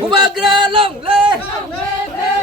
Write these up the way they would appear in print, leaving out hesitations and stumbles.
Bubagra long le,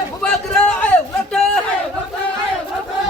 bubagra ayo lakte,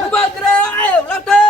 bubagra ayo lakte,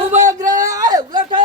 bubagra ayo lakte.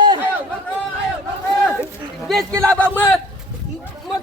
Biết cái là bằng mà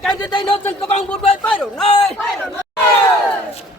cái gì đây nó từng có bằng một vài phải rồi này.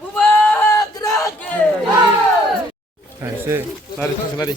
Bubagra kì. Này xe, lari, lari.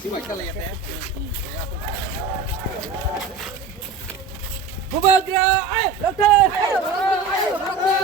Bubagra ayo lakte.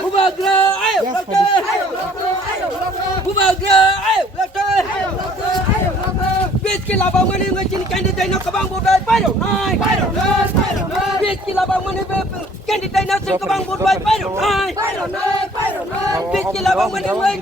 Bubagra ayo lakte. Bubagra ayo lakte. Biết cái là bằng mà người chính cái gì đây nó có bằng một vài phải rồi này. Biết cái là bằng mà cái gì đây nó từng có bằng một vài phải rồi này. Biết cái là bằng mà người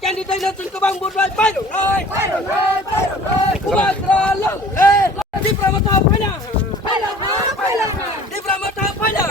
cái gì đây nó từng có bằng một vài phải rồi này. Bubagra long le. Di Pramata Paya. Di Pramata Paya.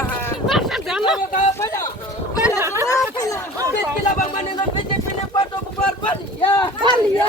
Pramata Paya. Biết cái là bằng mà người chính cái bắt đầu bubar Balia. Balia.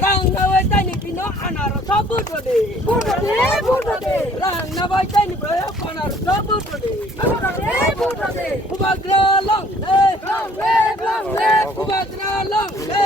Rang na wai tani dino anar sabut bode. Rang na wai tani bro anar sabut bode. Bubagra long le. Bubagra long le.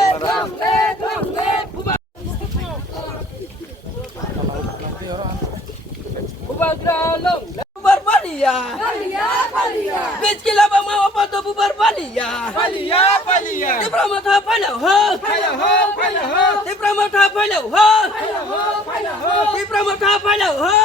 Bubagra long le. Bubar Balia. Biết cái là bằng mà apa tu bubar Balia. Di Pramata Paya ho. Di Pramata Paya ho. Di Pramata Paya ho.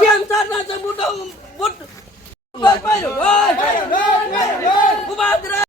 Siam tar na sambut but bubar Paya ho. Bubagra.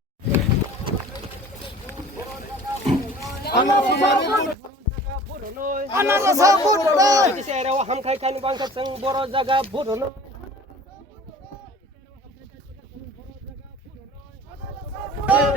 Anak sabut dah. Ini saya rawat ham kai kan bangsa sang boro jaga bodoh. Em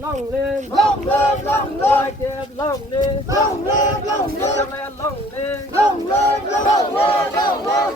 long lên, long lên, long lên, long lên, long lên, long lên, long lên, long lên, long lên, long lên.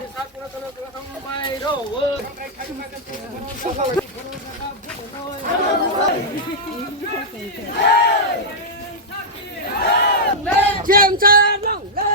Siam tar long le.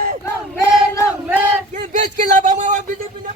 Biết cái là bằng mà biết cái là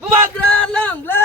Bubagra long le.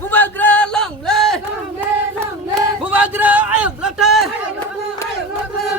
Bubagra long le. Bubagra ayo lakte.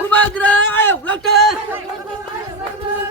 Bubagra ayo lakte.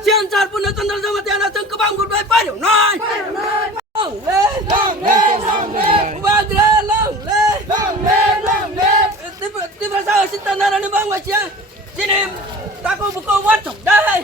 Siang tar pun tandal sama tiada teng kebang budai payu nai. Long le. Bubagra long le. Tiba saya sitandara ni bang macam sini tako buku wancok dah.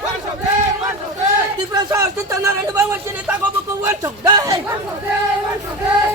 Tiba saya sitandara ni bang macam sini tako buku wancok dah.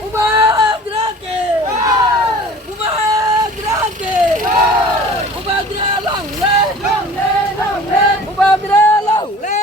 Bubagra ke. Bubagra long le. Bubagra long le.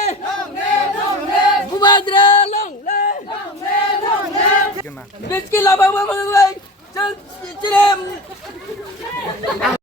Bubagra long le. Biết